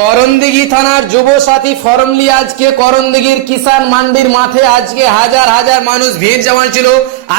করণদিঘি থানার যুব সাথী ফরম নিয়ে আজকে করণদিঘির কিষান মান্ডির মাঠে আজকে হাজার হাজার মানুষ ভিড় জমাচ্ছিল।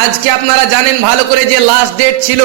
আজকে আপনারা জানেন ভালো করে যে লাস্ট ডেট ছিল,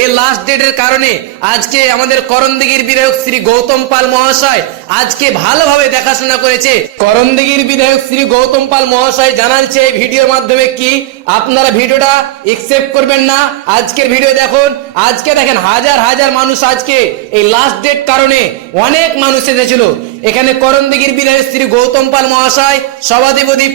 এই লাস্ট ডেটের কারণে আজকে আমাদের করণদিঘির বিধায়ক শ্রী গৌতম পাল মহাশয় আজকে ভালোভাবে দেখাশোনা করেছে। করণদিঘির বিধায়ক শ্রী গৌতম পাল মহাশয় জানাচ্ছে এই ভিডিওর মাধ্যমে কি আপনারা ভিডিওটা একসেপ্ট করবেন না। আজকের ভিডিও দেখুন, আজকে দেখেন হাজার হাজার মানুষ আজকে এই লাস্ট ডেট কারণে অনেক মানুষ এসেছিল। এখানে করণদিঘির বিধায়ক শ্রী গৌতম পাল মহাশয়, সভাধিপতি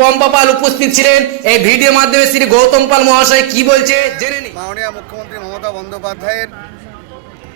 পম্পা পাল উপস্থিত ছিলেন। এই ভিডিওর মাধ্যমে শ্রী গৌতম পাল মহাশয় কি বলছে জেনে নিন। মাননীয় মুখ্যমন্ত্রী মমতা বন্দ্যোপাধ্যায়ের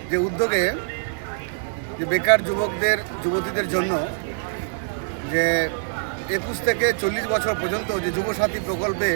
যে উদ্যোগে যে বেকার যুবতীদের জন্য যে 21 থেকে 40 বছর পর্যন্ত যে যুবসাথী প্রকল্পে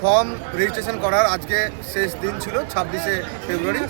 ফর্ম রেজিস্ট্রেশন করার আজকে শেষ দিন ছিল 26শে ফেব্রুয়ারি।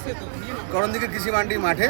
করণদিঘি কৃষি মান্ডি মাঠে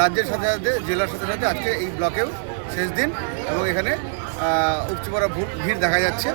রাজ্যের সাথে সাথে জেলার সাথে সাথে আজকে এই ব্লকেও শেষ দিন এবং এখানে উপচে পড়া ভিড় দেখা যাচ্ছে।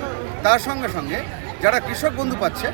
তার সঙ্গে সঙ্গে যারা কৃষক বন্ধু পাচ্ছে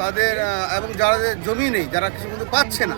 তাদের এবং যাদের জমি নেই, যারা কৃষক বন্ধু পাচ্ছে না,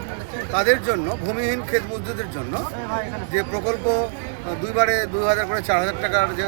তাদের জন্য ভূমিহীন ক্ষেত মজদুরদের জন্য যে প্রকল্প দুইবারে 2000 করে 4000 টাকার যে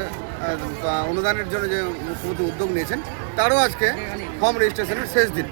অনুদানের জন্য যে মুখ্যমন্ত্রী উদ্যোগ নিয়েছেন, তারও আজকে ফর্ম রেজিস্ট্রেশনের শেষ দিন।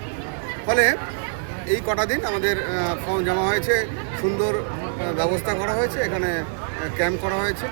ফলে এই কটা দিন আমাদের ফর্ম জমা হয়েছে, সুন্দর ব্যবস্থা করা হয়েছে, এখানে ক্যাম্প করা হয়েছে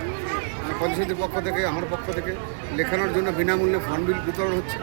পঞ্চায়েতের পক্ষ থেকে, আমার পক্ষ থেকে লেখানোর জন্য বিনামূল্যে ফর্ম বিতরণ হচ্ছে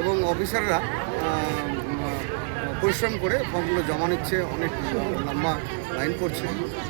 এবং অফিসাররা পরিশ্রম করে ফর্মগুলো জমা নিচ্ছে, অনেক লম্বা লাইন করছে।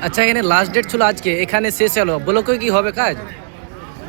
আচ্ছা, এখানে লাস্ট ডেট ছিল আজকে, এখানে শেষ হলো, ব্লকে কি হবে কাজ?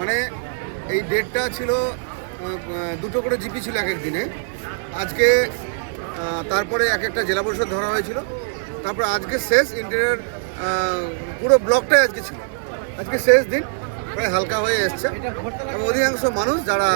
মানে এই ডেটটা ছিল দুটো করে জিপি ছিল এক এক দিনে। আজকে তারপরে এক একটা জেলা পরিষদ ধরা হয়েছিল, তারপরে আজকে শেষ ইন্টেরিয়র পুরো ব্লকটাই আজকে ছিল। আজকে শেষ দিন, প্রায় হালকা হয়ে এসছে এবং অধিকাংশ মানুষ যারা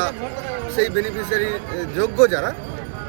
সেই বেনিফিশিয়ারি যোগ্য যারা,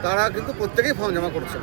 তারা কিন্তু প্রত্যেকেই ফর্ম জমা করছে।